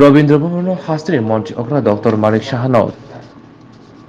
रवीन्द्रभवन हास्त्री मंत्री अग्रा डॉक्टर मानिक शाहनाव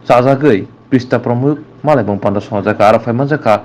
चाजागै पृष्ठा प्रमुख मालायबं पान्डा संजाका आरो फाइमानजाका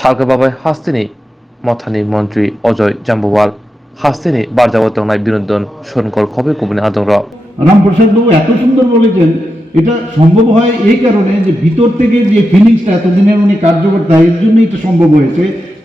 सालगाबाबाय हास्तीनि मथानि मन्त्री अजय जाम्बुवाल हास्तीनि बारजाव तंनाय बिनोदन सनकल खबे गुबुन आदंर রামপ্রসাদ বাবু এত সুন্দর বলেছেন। এটা সম্ভব হয় এই কারণে যে ভিতর থেকে যে ফিলিংসটা এতদিনের উনি কার্যকর্তা, এর জন্য এটা সম্ভব হয়েছে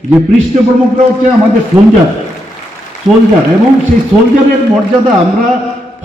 যে পৃষ্ঠ প্রমুখরা হচ্ছে আমাদের সোলজার এবং সেই সোলজারের মর্যাদা আমরা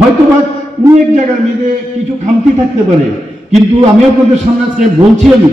হয়তোবা কোনো এক জায়গার মধ্যে কিছু খামতি থাকতে পারে, কিন্তু আমি আপনাদের সামনে আজকে বলছি আমি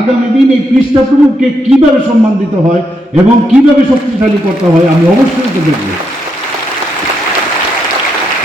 আগামী দিন এই পৃষ্ঠ প্রমুখকে কিভাবে সম্মান দিতে হয় এবং কিভাবে শক্তিশালী করতে হয় আমি অবশ্যই তো দেখব।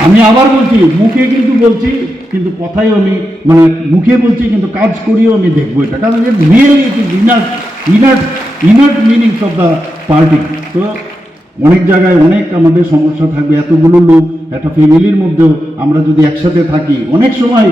আমি আবার বলছি, মুখে কিন্তু বলছি, কিন্তু কথাই আমি মানে মুখে বলছি কিন্তু কাজ করিও আমি দেখবো এটা, কারণ really it is inert meanings of the party. তো অনেক জায়গায় অনেক আমাদের সমস্যা থাকবে, এতগুলো লোক একটা ফ্যামিলির মধ্যেও আমরা যদি একসাথে থাকি অনেক সময়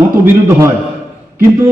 মতবিরোধ হয়, কিন্তু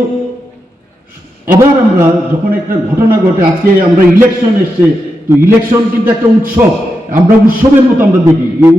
আবার আমরা যখন একটা ঘটনা ঘটে, আজকে আমরা ইলেকশন এসছে, তো ইলেকশন কিন্তু একটা উৎসব, আমরা উৎসবের মতো আমরা দেখি। এই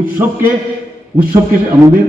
উৎসবকে আমাদের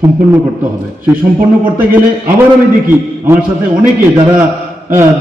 সম্পন্ন করতে হবে। সেই সম্পন্ন করতে গেলে আবার আমি দেখি আমার সাথে অনেকে যারা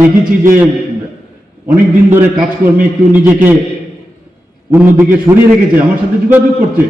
দেখেছি যে অনেক দিন ধরে কাজকর্মে একটু নিজেকে অন্যদিকে সরিয়ে রেখেছে, আমার সাথে যোগাযোগ করছে,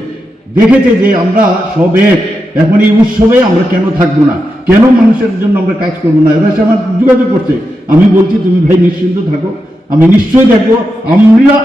দেখেছে যে আমরা সব এক, এখন এই উৎসবে আমরা কেন থাকবো না, কেন মানুষের জন্য আমরা কাজ করবো না, এরা আমার যোগাযোগ করছে। আমি বলছি তুমি ভাই নিশ্চিন্ত থাকো, আমি নিশ্চয়ই দেখবো,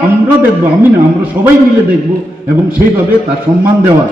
আমরা দেখবো, আমি না আমরা সবাই মিলে দেখবো এবং সেইভাবে তার সম্মান দেওয়ার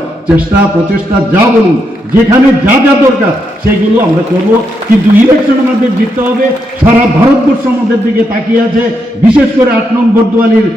প্রচেষ্টা যা বলুন, যেখানে যা যা দরকার সেগুলো আমরা করব। কিন্তু ইলেকশন আমাদের জিততে হবে। সারা ভারতবর্ষ আমাদের দিকে তাকিয়ে আছে, বিশেষ করে 8 নং বর্দোয়ালির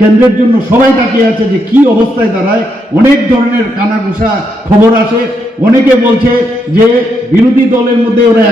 কেন্দ্রের জন্য সবাই তাকিয়ে আছে যে কি অবস্থায় দাঁড়ায়। অনেক ধরনের কানাঘুষা খবর আসে, অনেকে বলছে যে বিরোধী দলের মধ্যে ওরা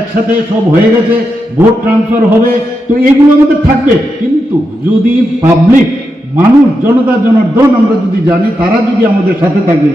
একসাথে সব হয়ে গেছে, ভোট ট্রান্সফার হবে। তো এগুলো আমাদের থাকবে, কিন্তু যদি পাবলিক মানুষ জনতা-জনার্দন আমরা যদি জানি, তারা যদি আমাদের সাথে থাকে,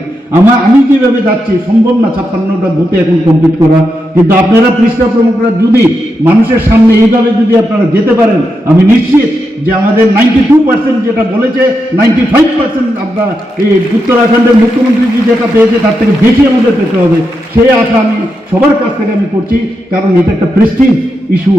আমি যেভাবে যাচ্ছি সম্ভব না 56টা বুথে এখন কমপ্লিট করা, কিন্তু আপনারা পৃষ্ঠা প্রমুখরা যদি মানুষের সামনে এইভাবে যদি আপনারা যেতে পারেন, আমি নিশ্চিত যে আমাদের 92% যেটা বলেছে 95% আমরা এই উত্তরাখণ্ডের মুখ্যমন্ত্রী যেটা পেয়েছে তার থেকে বেশি আমাদের পেতে হবে, সেই আশা আমি সবার কাছ থেকে আমি করছি, কারণ এটা একটা প্রেস্টিজ ইস্যু।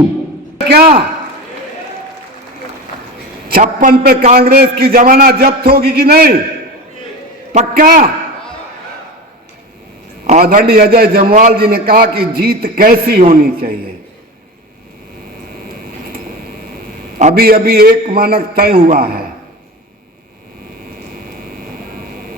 56 पे कांग्रेस की जमाना जब्त होगी कि नहीं? पक्का? आदरणीय अजय जमवाल जी ने कहा कि जीत कैसी होनी चाहिए। अभी अभी एक मानक तय हुआ है।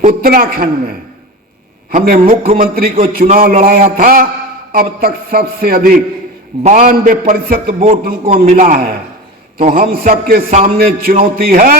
उत्तराखंड में हमने मुख्यमंत्री को चुनाव लड़ाया था, अब तक सबसे अधिक 92% वोट उनको मिला है। तो हम सबके सामने चुनौती है,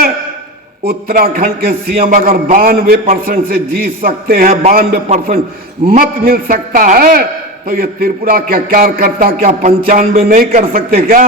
उत्तराखंड के सीएम अगर 92% से जीत सकते हैं, 92% मत मिल सकता है, तो ये त्रिपुरा क्या कार्यकर्ता क्या 95 नहीं कर सकते? क्या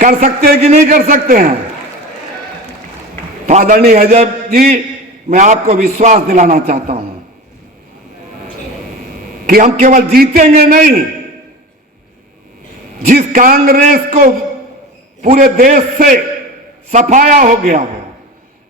कर सकते हैं कि नहीं कर सकते हैं? तो आदरणीय अजय जी, मैं आपको विश्वास दिलाना चाहता हूं कि हम केवल जीतेंगे नहीं, जिस कांग्रेस को पूरे देश से सफाया हो गया हो,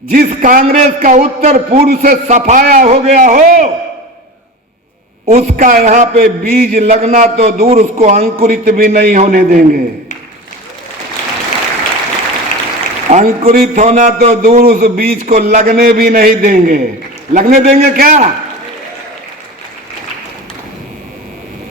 जिस कांग्रेस का उत्तर पूर्व से सफाया हो गया हो, उसका यहां पे बीज लगना तो दूर, उसको अंकुरित भी नहीं होने देंगे। अंकुरित होना तो दूर, उस बीज को लगने भी नहीं देंगे। लगने देंगे क्या?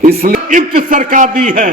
इसलिए युक्त सरकार दी है,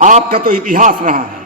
आपका तो इतिहास रहा है,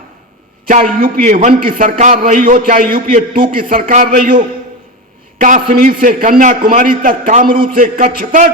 चाहे यूपीए 1 की सरकार रही हो, चाहे यूपीए 2 की सरकार रही हो, कश्मीर से कन्याकुमारी तक, कामरूप से कच्छ तक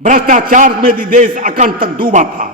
भ्रष्टाचार में भी देश अखंड तक डूबा था।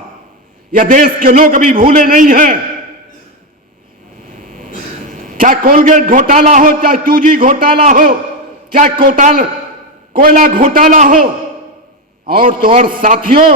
यह देश के लोग अभी भूले नहीं हैं। चाहे कोलगेट घोटाला हो, चाहे 2G घोटाला हो, चाहे कोयला घोटाला हो, और तो और साथियों,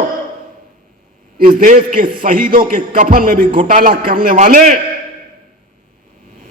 इस देश के शहीदों के कफन में भी घोटाला करने वाले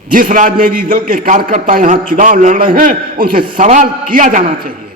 जिस राजनीतिक दल के कार्यकर्ता यहां चुनाव लड़ रहे हैं, उनसे सवाल किया जाना चाहिए,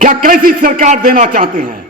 क्या कैसी सरकार देना चाहते हैं?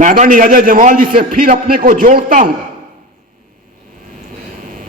मैं आदरणीय अजय जमवाल जी से फिर अपने को जोड़ता हूं।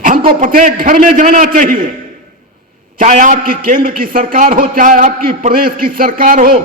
हमको प्रत्येक घर में जाना चाहिए, चाहे आपकी केंद्र की सरकार हो, चाहे आपकी प्रदेश की सरकार हो,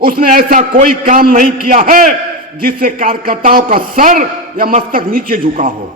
उसने ऐसा कोई काम नहीं किया है जिससे कार्यकर्ताओं का सर या मस्तक नीचे झुका हो।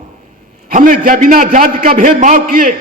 हमने बिना जाति का भेदभाव किए,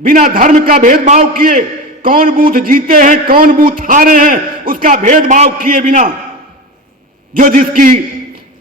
बिना धर्म का भेदभाव किए, कौन बूथ जीते हैं कौन बूथ हारे हैं उसका भेदभाव किए बिना जो जिसकी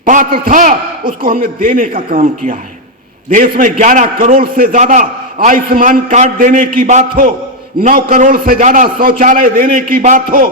पात्र था उसको हमने देने का काम किया है। देश में 11 करोड़ से ज्यादा आयुष्मान कार्ड देने की बात हो, 9 करोड़ से ज्यादा शौचालय देने की बात हो,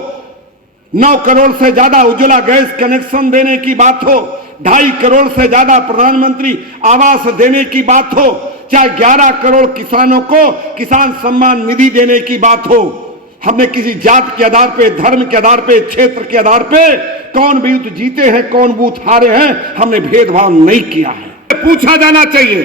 9 करोड़ से ज्यादा उज्ज्वला गैस कनेक्शन देने की बात हो, 2.5 करोड़ से ज्यादा प्रधानमंत्री आवास देने की बात हो, चाहे 11 करोड़ किसानों को किसान सम्मान निधि देने की बात हो, हमने किसी जात के आधार पे, धर्म के आधार पे, क्षेत्र के आधार पे कौन बूथ जीते हैं कौन बूथ हारे हैं हमने भेदभाव नहीं किया है। पूछा जाना चाहिए,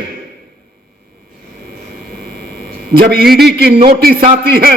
जब ईडी की नोटिस आती है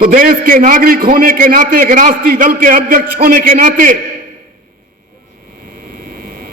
तो देश के नागरिक होने के नाते, एक राष्ट्रीय दल के अध्यक्ष होने के नाते,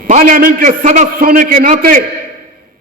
पार्लियामेंट के सदस्य होने के नाते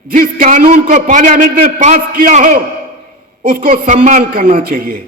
जिस कानून को पार्लियामेंट ने पास किया हो उसको सम्मान करना चाहिए।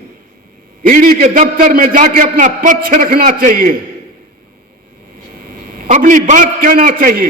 ईडी के दफ्तर में जाके अपना पक्ष रखना चाहिए, अपनी बात कहना चाहिए,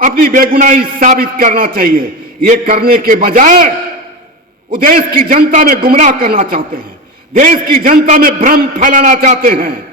अपनी बेगुनाही साबित करना चाहिए। ये करने के बजाय वो देश की जनता में गुमराह करना चाहते हैं, देश की जनता में भ्रम फैलाना चाहते हैं।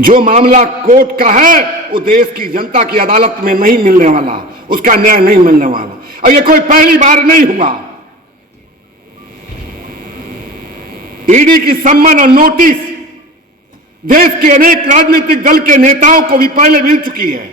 जो मामला कोर्ट का है वो देश की जनता की अदालत में नहीं मिलने वाला, उसका न्याय नहीं मिलने वाला। और ये कोई पहली बार नहीं हुआ। ईडी की सम्मान और नोटिस देश के अनेक राजनीतिक दल के नेताओं को भी पहले मिल चुकी है।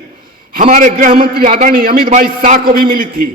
हमारे गृह मंत्री आदरणीय अमित भाई शाह को भी मिली थी,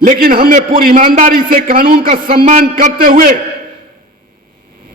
लेकिन हमने पूरी ईमानदारी से कानून का सम्मान करते हुए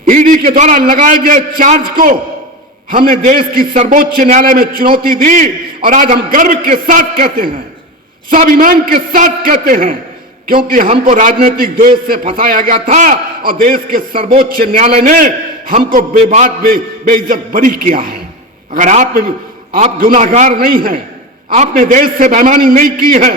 ईडी के द्वारा लगाए गए चार्ज को हमने देश की सर्वोच्च न्यायालय में चुनौती दी। और आज हम गर्व के साथ कहते हैं, स्वाभिमान के साथ कहते हैं, क्योंकि हमको राजनीतिक द्वेष से फंसाया गया था और देश के सर्वोच्च न्यायालय ने हमको बेबाक बेइज्जत बरी किया है। अगर आप गुनाहगार नहीं हैं, आपने देश से बेईमानी नहीं की है,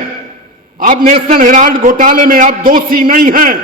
आप नेशनल हेराल्ड घोटाले में आप दोषी नहीं हैं,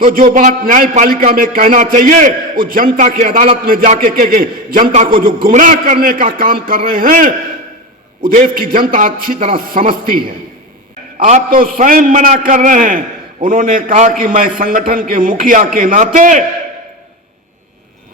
तो जो बात न्यायपालिका में कहना चाहिए वो जनता की अदालत में जाके के जनता को जो गुमराह करने का काम कर रहे हैं वो देश की जनता अच्छी तरह समझती है। आप तो स्वयं मना कर रहे हैं। उन्होंने कहा कि मैं संगठन के मुखिया के नाते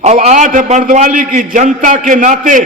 और 8 बर्दवाली की जनता के नाते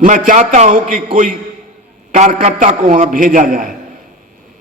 मैं चाहता हूं कि कोई कार्यकर्ता को वहां भेजा जाए।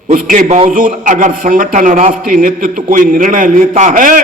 उसके बावजूद अगर संगठन और राष्ट्रीय नेतृत्व कोई निर्णय लेता है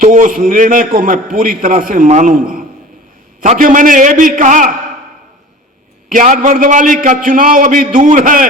तो उस निर्णय को मैं पूरी तरह से मानूंगा। साथियों, मैंने यह भी कहा कि 8 बर्दवाली का चुनाव अभी दूर है,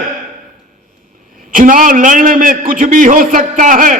चुनाव लड़ने में कुछ भी हो सकता है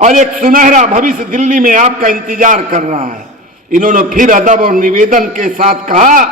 और एक सुनहरा भविष्य दिल्ली में आपका इंतजार कर रहा है। इन्होंने फिर अदब और निवेदन के साथ कहा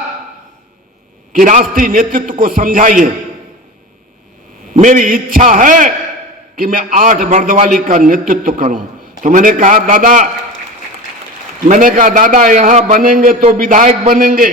कि राष्ट्रीय नेतृत्व को समझाइए, मेरी इच्छा है कि मैं 8 बर्दवाली का नेतृत्व करूं। तो मैंने कहा दादा यहां बनेंगे तो विधायक बनेंगे।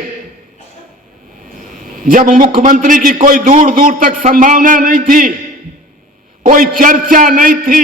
जब मुख्यमंत्री की कोई दूर दूर तक संभावना नहीं थी, कोई चर्चा नहीं थी,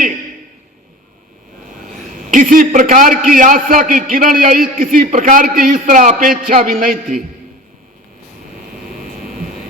किसी प्रकार की आशा की किरण या किसी प्रकार की इस तरह अपेक्षा भी नहीं थी,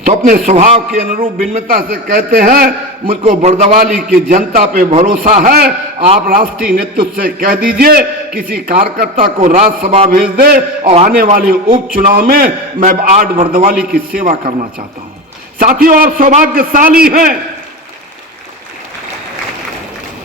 तो अपने स्वभाव के अनुरूप विनम्रता से कहते हैं मुझको बर्दवाली की जनता पे भरोसा है। आप राष्ट्रीय नेतृत्व से कह दीजिए किसी कार्यकर्ता को राज्यसभा भेज दे और आने वाले उपचुनाव में मैं 8 बर्दवाली की सेवा करना चाहता हूं। साथियों, आप सौभाग्यशाली हैं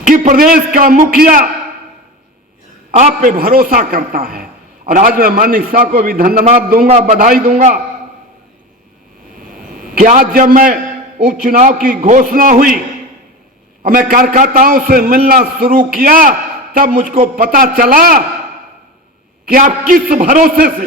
कि प्रदेश का मुखिया आप पे भरोसा करता है। और आज मैं माननीय शाह को भी धन्यवाद दूंगा, बधाई दूंगा कि आज जब मैं उपचुनाव की घोषणा हुई और मैं कार्यकर्ताओं से मिलना शुरू किया तब मुझको पता चला कि आप किस भरोसे से,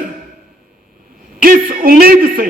किस उम्मीद से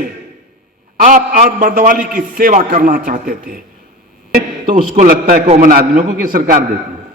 आप 8 बर्दवाली की सेवा करना चाहते थे। तो उसको लगता है कॉमन आदमियों को कि सरकार देती है,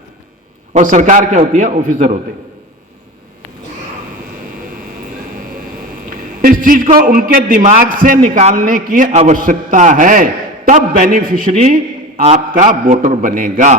और सरकार क्या होती है? ऑफिसर होते हैं। इस चीज को उनके दिमाग से निकालने की आवश्यकता है, तब बेनिफिशियरी आपका वोटर बनेगा।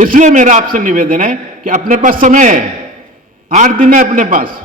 इसलिए मेरा आपसे निवेदन है कि अपने पास समय है, 8 दिन है अपने पास,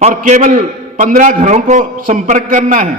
और केवल 15 घरों को संपर्क करना है।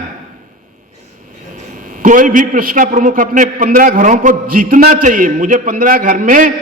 कोई भी प्रश्न प्रमुख अपने 15 घरों को जीतना चाहिए। मुझे 15 घर में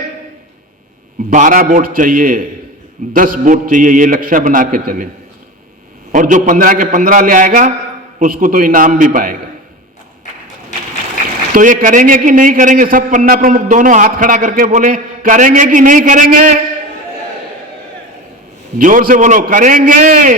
12 वोट चाहिए, 10 वोट चाहिए, ये लक्ष्य बना के चले, और जो 15 के 15 ले आएगा उसको तो इनाम भी पाएगा। तो ये करेंगे कि नहीं करेंगे? सब पन्ना प्रमुख दोनों हाथ खड़ा करके बोले, करेंगे कि नहीं करेंगे? जोर से बोलो, करेंगे।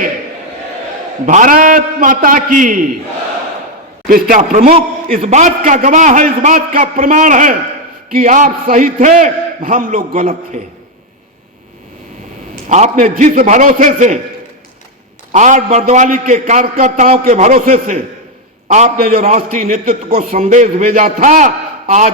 भारत माता की। पिस्टा प्रमुख इस बात का गवाह है, इस बात का प्रमाण है कि आप सही थे, हम लोग गलत थे। आपने जिस भरोसे से, 8 बर्दवाली के कार्यकर्ताओं के भरोसे से आपने जो राष्ट्रीय नेतृत्व को संदेश भेजा था, आज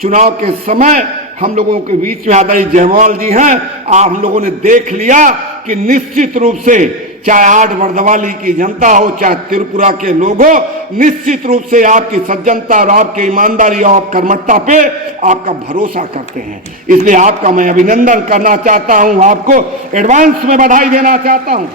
चुनाव के समय हम लोगों के बीच में आदरणीय जयमवाल जी हैं, हम लोगों ने देख लिया कि निश्चित रूप से चाहे 8 बर्दवाली की जनता हो, चाहे त्रिपुरा के लोग हो, निश्चित रूप से आपकी सज्जनता और आपकी ईमानदारी और कर्मठता पे आपका भरोसा करते हैं। इसलिए आपका मैं अभिनंदन करना चाहता हूं, आपको एडवांस में बधाई देना चाहता हूं।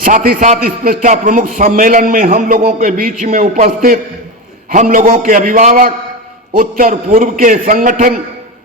साथ ही साथ इस पिस्टा प्रमुख सम्मेलन में हम लोगों के बीच में उपस्थित हम लोगों के अभिभावक, उत्तर पूर्व के संगठन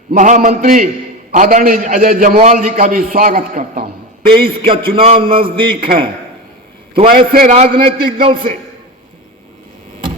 महामंत्री आदरणीय अजय जमवाल जी का भी स्वागत करता हूं। 23 का चुनाव नजदीक है, तो ऐसे राजनीतिक दल से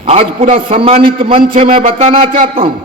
आज पूरा सम्मानित मंच है, मैं बताना चाहता हूं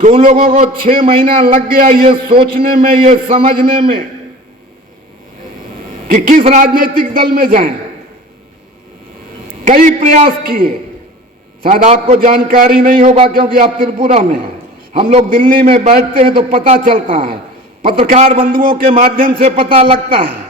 कि उन लोगों को 6 महीना लग गया ये सोचने में, ये समझने में कि किस राजनीतिक दल में जाएं। कई प्रयास किए, शायद आपको जानकारी नहीं होगा क्योंकि आप त्रिपुरा में हैं। हम लोग दिल्ली में बैठते हैं तो पता चलता है, पत्रकार बंधुओं के माध्यम से पता लगता है,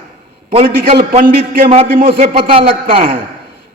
पॉलिटिकल पंडित के माध्यमों से पता लगता है।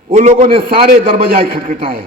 वो लोगों ने सारे दरवाजे खटखटाए,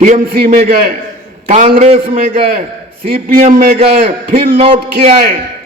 टीएमसी में गए, कांग्रेस में गए, सीपीएम में गए, फिर लौट के आए।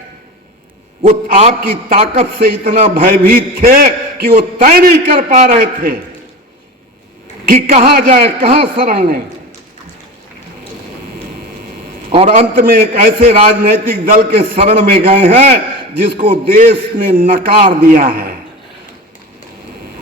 वो आपकी ताकत से इतना भयभीत थे कि वो तय नहीं कर पा रहे थे कि कहां जाए, कहां शरण लें, और अंत में एक ऐसे राजनीतिक दल के शरण में गए हैं जिसको देश ने नकार दिया है।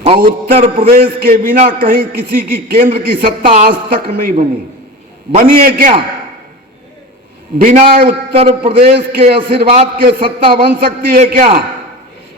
और उत्तर प्रदेश के बिना कहीं किसी की केंद्र की सत्ता आज तक नहीं बनी है क्या? बिना उत्तर प्रदेश के आशीर्वाद के सत्ता बन सकती है क्या?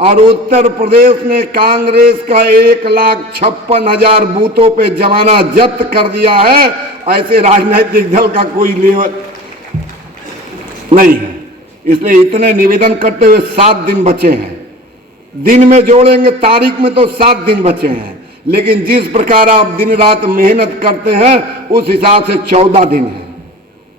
और उत्तर प्रदेश ने कांग्रेस का 1,56,000 बूथों पे जमाना जब्त कर दिया है। ऐसे राजनीतिक दल का कोई लेवल नहीं है। इसलिए इतने निवेदन करते हुए 7 दिन बचे हैं। दिन में जोड़ेंगे तारीख में तो 7 दिन बचे हैं, लेकिन जिस प्रकार आप दिन रात मेहनत करते हैं उस हिसाब से 14 दिन है।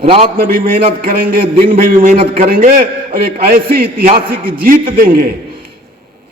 रात में भी मेहनत करेंगे, दिन में भी मेहनत करेंगे और एक ऐसी ऐतिहासिक जीत देंगे,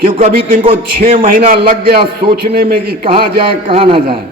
क्योंकि अभी तो इनको 6 महीना लग गया सोचने में कि कहां जाए कहां ना जाए।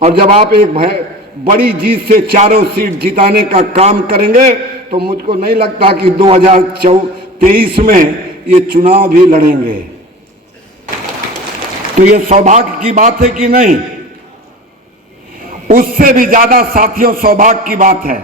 और जब आप एक बड़ी जीत से चारों सीट जिताने का काम करेंगे तो मुझको नहीं लगता कि 2023 में ये चुनाव भी लड़ेंगे। तो ये सौभाग्य की बात है कि नहीं? उससे भी ज्यादा साथियों सौभाग्य की बात है।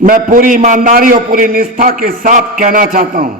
मैं पूरी ईमानदारी और पूरी निष्ठा के साथ कहना चाहता हूं,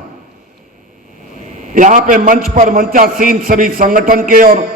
यहां पे मंच पर मंचासीन सभी संगठन के और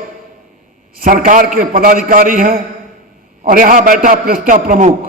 सरकार के पदाधिकारी हैं और यहां बैठा पिस्टा प्रमुख।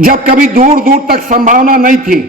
जब कभी दूर दूर तक संभावना नहीं थी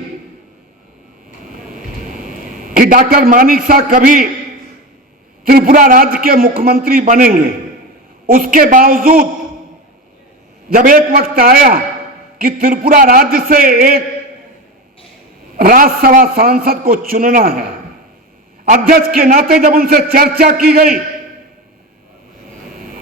कि डॉक्टर मानिक शाह कभी त्रिपुरा राज्य के मुख्यमंत्री बनेंगे, उसके बावजूद जब एक वक्त आया कि त्रिपुरा राज्य से एक राज्यसभा सांसद को चुनना है, अध्यक्ष के नाते जब उनसे चर्चा की गई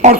और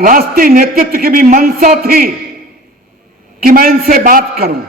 राष्ट्रीय नेतृत्व की भी मंशा थी कि मैं इनसे बात करूं,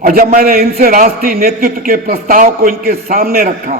और जब मैंने इनसे राष्ट्रीय नेतृत्व के प्रस्ताव को इनके सामने रखा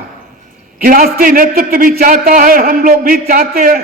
कि राष्ट्रीय नेतृत्व भी चाहता है, हम लोग भी चाहते हैं,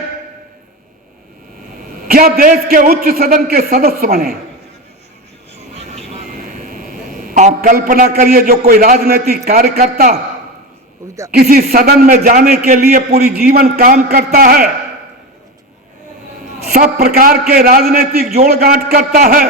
क्या देश के उच्च सदन के सदस्य बने। आप कल्पना करिए, जो कोई राजनीतिक कार्यकर्ता किसी सदन में जाने के लिए पूरी जीवन काम करता है, सब प्रकार के राजनीतिक जोड़ गांठ करता है,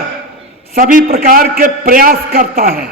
सभी प्रकार के प्रयास करता है,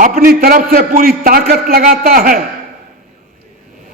अपनी तरफ से पूरी ताकत लगाता है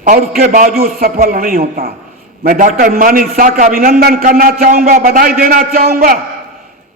और उसके बावजूद सफल नहीं होता। मैं डॉक्टर मानिक शाह का अभिनंदन करना चाहूंगा, बधाई देना चाहूंगा।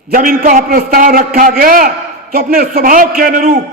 जब इनका प्रस्ताव रखा गया तो अपने स्वभाव के अनुरूप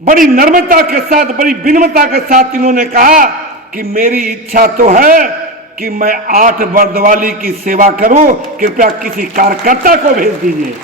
बड़ी नम्रता के साथ, बड़ी विनम्रता के साथ इन्होंने कहा कि मेरी इच्छा तो है कि मैं 8 वर्द वाली की सेवा करूं, कृपया किसी कार्यकर्ता को भेज दीजिए।